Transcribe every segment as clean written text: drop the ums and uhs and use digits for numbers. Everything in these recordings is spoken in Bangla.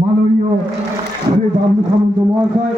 মাননীয় শ্রী বাবলু সামন্ত মহাশয়,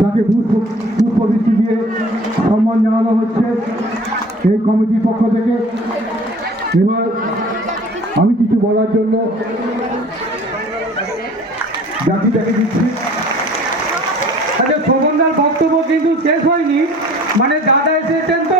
তাকে পুষ্পবৃষ্টি দিয়ে সম্মান জানানো হচ্ছে এই কমিটির পক্ষ থেকে। এবার আমি কিছু বলার জন্য জাতি দেখে দিচ্ছি। আচ্ছা, শোভনদার বক্তব্য কিন্তু শেষ হয়নি, মানে দাদা এসেছেন তো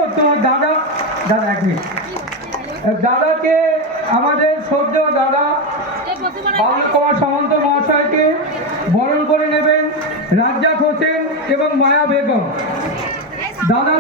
দাদা এক মিনিট, দাদাকে আমাদের সদ্য দাদা বাবলু কুমার সামন্ত মহাশয়কে বরণ করে নেবেন রাজ্জাক হোসেন এবং মায়া বেগম। দাদা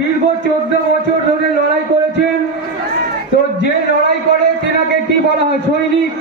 দীর্ঘ 14 বছর ধরে লড়াই করেছেন। তো যে লড়াই করে তেনাকে কি বলা হয়? সৈনিক।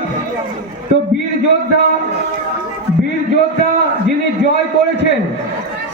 তো বীর যোদ্ধা যিনি জয় করেছেন,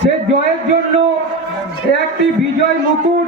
সে জয়ের জন্য একটি বিজয় মুকুট,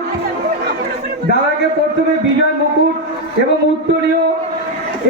দাদাকে প্রথমে বিজয় মুকুট এবং উত্তরীয়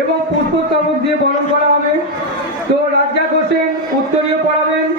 এবং পুষ্পস্তবক দিয়ে বরণ করা হবে। তো রাজ্জাক হোসেন উত্তরীয় পড়াবেন,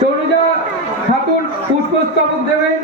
তনুজা খাতুন পুষ্পস্তবক দেবেন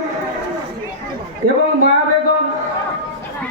এবং মায়া বেগম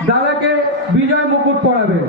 দাদাকে বিজয় মুকুট পড়াবেন।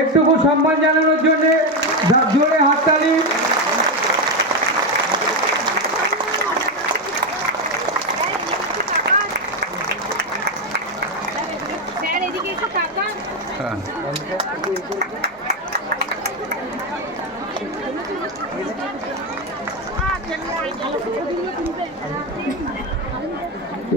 একটুকু সম্মান জানানোর জন্য জোরে হাততালি।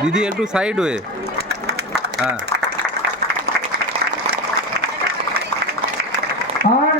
दीदी एक साइड हुए। हाँ, আর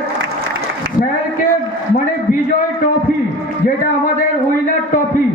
স্যারকে মানে বিজয় ট্রফি, যেটা আমাদের উইনার ট্রফি,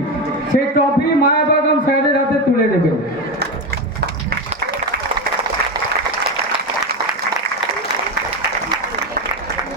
সেই ট্রফি মায়া বেগম স্যারের হাতে তুলে দেবে।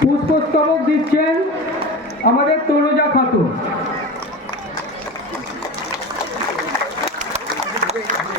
পুষ্পস্তবক দিচ্ছেন আমাদের তনুজা খাতুন।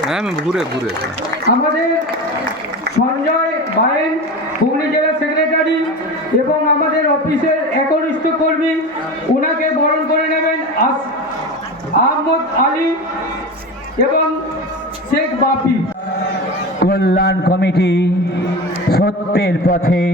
मैम घूरे घूरे আমাদের সঞ্জয় বাইন হুগলি জেলা সেক্রেটারি এবং আমাদের অফিসের একনিষ্ঠ কর্মী, ওনাকে বরণ করে নেবেন আহমদ আলী এবং শেখ বাপি। কল্যাণ কমিটি সত্যের পথে,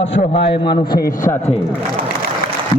অসহায় মানুষের সাথে।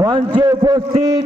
মঞ্চে উপস্থিত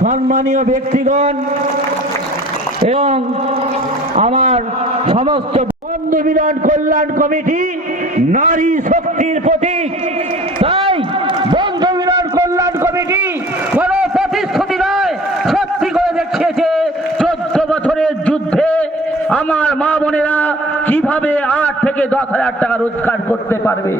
সম্মানীয় ব্যক্তিগণ এবং আমার সমস্ত বন্ধু মিলন কল্যাণ কমিটি নারী শক্তির প্রতীক। তাই বন্ধু মিলন কল্যাণ কমিটি কোন প্রতিশ্রুতি নয়, সত্যি করে দেখিয়েছে 14 বছরের যুদ্ধে আমার মা বোনেরা কিভাবে 8 থেকে 10,000 টাকা রোজগার করতে পারবে,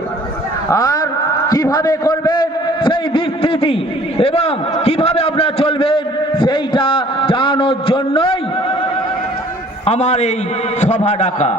আর কিভাবে করবেন সেই বিস্তৃতি এবং কিভাবে আপনারা চলবেন সেইটা জানানোর জন্যই আমার এই সভা ডাকা।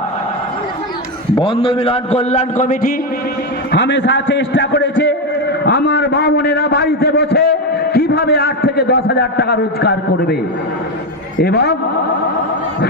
বন্ধু মিলন কল্যাণ কমিটি হামেশা চেষ্টা করেছে আমার মা বোনেরা বাড়িতে বসে কিভাবে 8 থেকে 10,000 টাকা রোজগার করবে এবং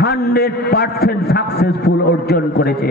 100% সাকসেসফুল অর্জন করেছে।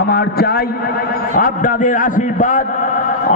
আমার চাই আপনাদের আশীর্বাদ,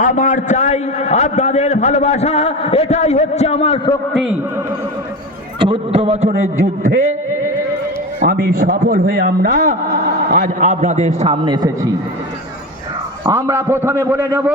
আমার চাই আপনাদের ভালোবাসা, এটাই হচ্ছে আমার শক্তি। 14 বছরের যুদ্ধে আমি সফল হয়ে আমরা আজ আপনাদের সামনে এসেছি। আমরা প্রথমে বলে নেব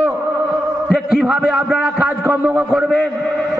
যে কিভাবে আপনারা কাজকর্ম করবেন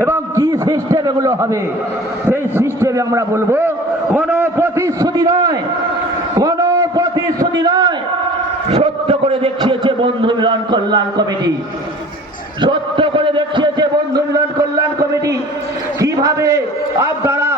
এবং কি সিস্টেম এগুলো হবে। সেই সিস্টেমে আমরা বলবো কোনো প্রতিশ্রুতি নয়, কোনো প্রতিশ্রুতি নয়। সত্য করে দেখিয়েছে বন্ধু মিলন কল্যাণ কমিটি, সত্য করে দেখিয়েছে বন্ধু মিলন কল্যাণ কমিটি কিভাবে আপনারা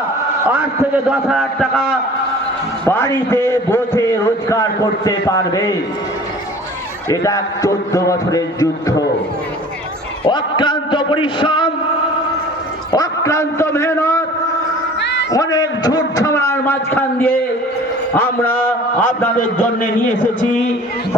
8 থেকে 10,000 টাকা বাড়িতে বসে রোজগার করতে পারবে। এটা 14 বছরের যুদ্ধ, অক্লান্ত পরিশ্রম, অক্লান্ত মেহনত, অনেক ঝুট ঝামেলার মাঝখান দিয়ে আমরা আপনাদের জন্য নিয়ে এসেছি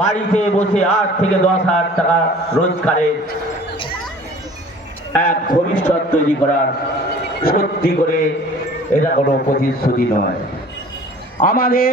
বাড়িতে বসে 8 থেকে 10,000 টাকা রোজগারের এক ভবিষ্যৎ তৈরি করার। সত্যি করে এটা কোনো প্রতিশ্রুতি নয়। আমাদের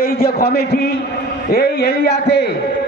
এই যে কমিটি, এই এরিয়াতে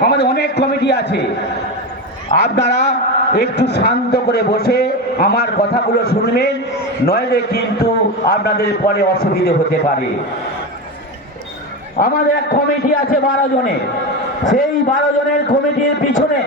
আমাদের অনেক কমিটি আছে, আপনারা একটু শান্ত করে বসে আমার কথাগুলো শুনবেন, নইলে কিন্তু আপনাদের পরে অসুবিধে হতে পারে। আমাদের এক কমিটি আছে 12 জনের, সেই 12 জনের কমিটির পিছনে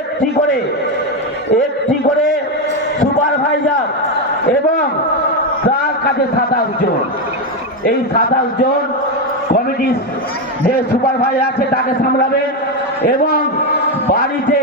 একটি করে সুপারভাইজার এবং তার কাছে 27 জন। এই 27 জন কমিটির যে সুপারভাইজার আছে তাকে সামলাবেন এবং বাড়িতে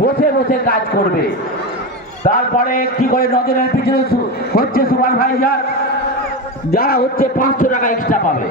বসে বসে কাজ করবে। তারপরে একটি করে 9 জনের পিছনে হচ্ছে সুপারভাইজার, যারা হচ্ছে 500 টাকা এক্সট্রা পাবে।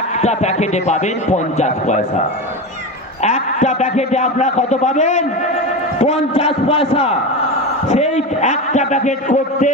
একটা প্যাকেটে পাবেন 50 পয়সা। একটা প্যাকেটে আপনারা কত পাবেন? 50 পয়সা। সেই একটা প্যাকেট করতে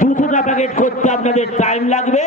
200টা প্যাকেট করতে আপনাদের টাইম লাগবে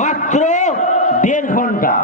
মাত্র 1.5 ঘন্টা।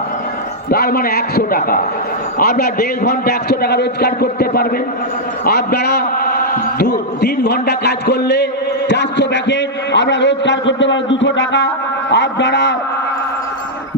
তার মানে 100 টাকা। আপনারা 1.5 ঘন্টা 100 টাকা রোজগার করতে পারবেন। আপনারা 3 ঘন্টা কাজ করলে 400 প্যাকেট আপনারা রোজগার করতে পারেন 200 টাকা। আপনারা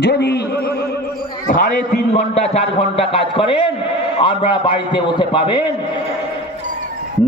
যদি 3.5 ঘন্টা 4 ঘন্টা কাজ করেন, আপনারা বাড়িতে বসে পাবেন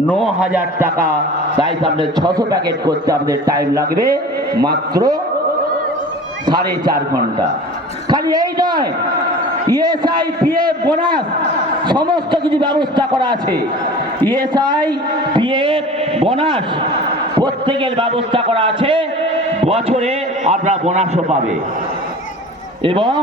9,000 টাকা। তাই আপনাদের 600 প্যাকেট করতে আপনাদের টাইম লাগবে মাত্র 4.5 ঘন্টা। খালি এই নয়, ইএসআই, পিএফ, বোনাস সমস্ত কিছু ব্যবস্থা করা আছে। ইএসআই, পিএফ, বোনাস প্রত্যেকের ব্যবস্থা করা আছে। বছরে আপনারা বোনাসও পাবে এবং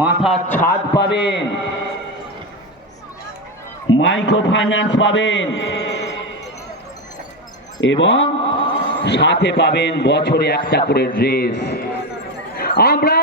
মাথার ছাদ পাবেন, মাইক্রো ফাইন্যান্স পাবেন এবং সাথে পাবেন বছরে একটা করে ড্রেস। আমরা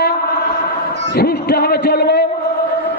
সুষ্ঠুভাবে চলবো,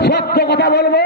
সত্য কথা বলবো,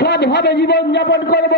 সৎভাবে জীবনযাপন করব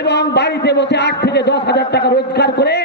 এবং বাড়িতে বসে 8 থেকে 10,000 টাকা রোজগার করে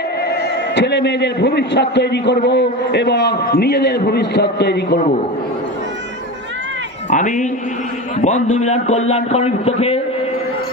ছেলে মেয়েদের ভবিষ্যৎ তৈরি করব এবং নিজেদের ভবিষ্যৎ তৈরি করব। আমি বন্ধু মিলন কল্যাণ কমিটি থেকে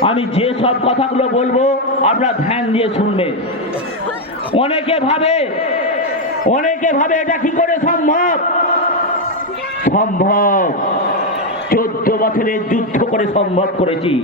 আমি যে সব কথাগুলো বলবো আপনারা ধ্যান দিয়ে শুনবেন। অনেকে ভাবে এটা কি করে সম্ভব? 14 বছরের যুদ্ধ করে সম্ভব করেছি।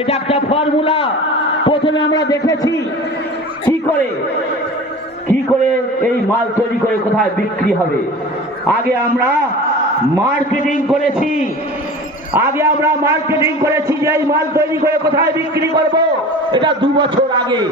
এটা একটা ফর্মুলা। প্রথমে আমরা দেখেছি কি করে এই মাল তৈরি করে কোথায় বিক্রি হবে। আগে আমরা মার্কেটিং করেছি যে এই মাল তৈরি করে কোথায় বিক্রি করব। এটা 2 বছর আগে।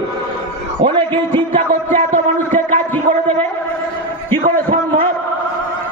অনেকেই চিন্তা করছে এত মানুষকে কাজ কি করে দেবে, কি করে সম্ভব?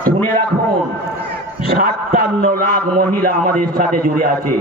শুনে রাখুন, 57 লাখ মহিলা আমাদের সাথে জুড়ে আছে।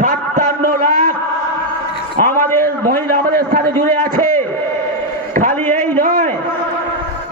57 লাখ আমাদের মহিলা আমাদের সাথে জুড়ে আছে। খালি এই নয়,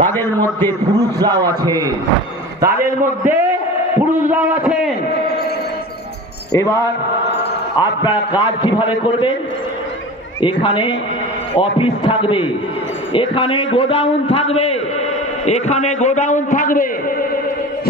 তাদের মধ্যে পুরুষরাও আছেন। এবার আপনারা কাজ কিভাবে করবেন? এখানে অফিস থাকবে, এখানে গোডাউন থাকবে,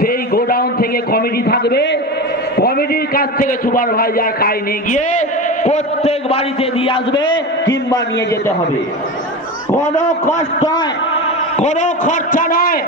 সেই গোডাউন থেকে কমিটি থাকবে। কমিটির কাছ থেকে সুপারভাইজার কাজ নিয়ে গিয়ে প্রত্যেক বাড়িতে দিয়ে আসবে কিংবা নিয়ে যেতে হবে। কোনো কষ্ট নয়, কোনো খরচা নয়,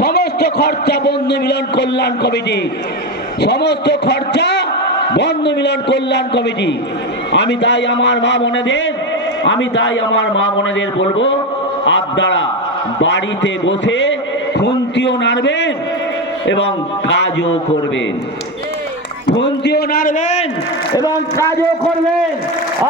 সমস্ত খরচা বন্ধু মিলন কল্যাণ কমিটি, সমস্ত খরচা বন্ধু মিলন কল্যাণ কমিটি। আমি তাই আমার মা বোনেদের বলবো, আপনারা বাড়িতে বসে খুন্তিও নাড়বেন এবং কাজও করবেন।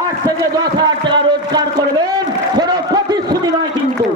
8 থেকে 10,000 টাকা রোজগার করবেন, কোনো প্রতিশ্রুতি নয়। কিন্তু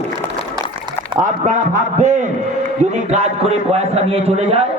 আপনারা ভাববেন যদি কাজ করে পয়সা নিয়ে চলে যায়,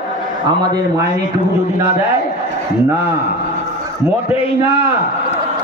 আমাদের মাইনেটুকু যদি না দেয়, না, মোটেই না।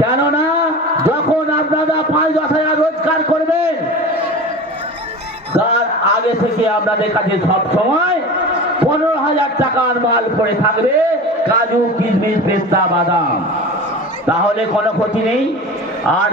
কেননা যখন আপনারা 5-10 হাজার রোজগার করবেন, তার আগে থেকে আপনাদের কাছে সব সময় 15,000 টাকার মাল পড়ে থাকবে, কাজু, কিশমিশ, পেস্তা, বাদাম। তাহলে কোনো ক্ষতি নেই। আর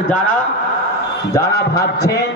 যারা ভাবছেন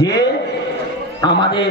যে আমাদের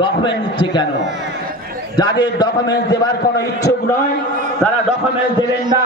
ডকুমেন্টস দিচ্ছে কেন, যাদের ডকুমেন্টস দেবার কোনো ইচ্ছুক নয়, তারা ডকুমেন্টস দেবেন না,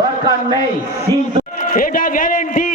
দরকার নেই। কিন্তু এটা গ্যারেন্টি,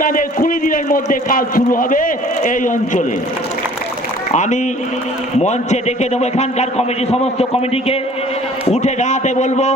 তাদের 20 দিনের মধ্যে কাজ শুরু হবে এই অঞ্চলে। আমি মঞ্চে ডেকে নেবো এখানকার কমিটি, সমস্ত কমিটিকে উঠে দাঁড়াতে বলবো,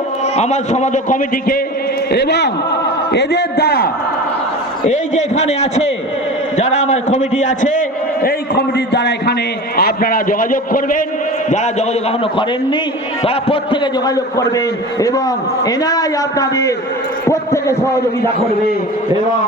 আমার সমাজ কমিটিকে, এবং এদের দ্বারা এই যে এখানে আছে যারা আমার কমিটি আছে, এই কমিটির দ্বারা এখানে আপনারা যোগাযোগ করবেন, যারা যোগাযোগ এখনো করেননি তারা প্রত্যেকে যোগাযোগ করবেন, এবং এনারাই আপনাদের প্রত্যেকে সহযোগিতা করবে এবং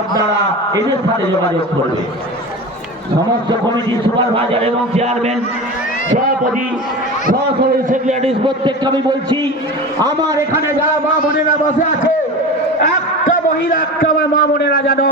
আপনারা এদের সাথে যোগাযোগ করবে। সমস্ত কমিটির সুপারভাইজার এবং চেয়ারম্যান, সভাপতি, সহসভাপতি, সেক্রেটারি প্রত্যেককে আমি বলছি, আমার এখানে যারা মা বোনেরা বসে আছে, একটা মহিলা, একটা আমার মা বোনেরা যেন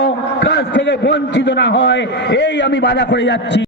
কাজ থেকে বঞ্চিত না হয়, এই আমি বাধা করে যাচ্ছি।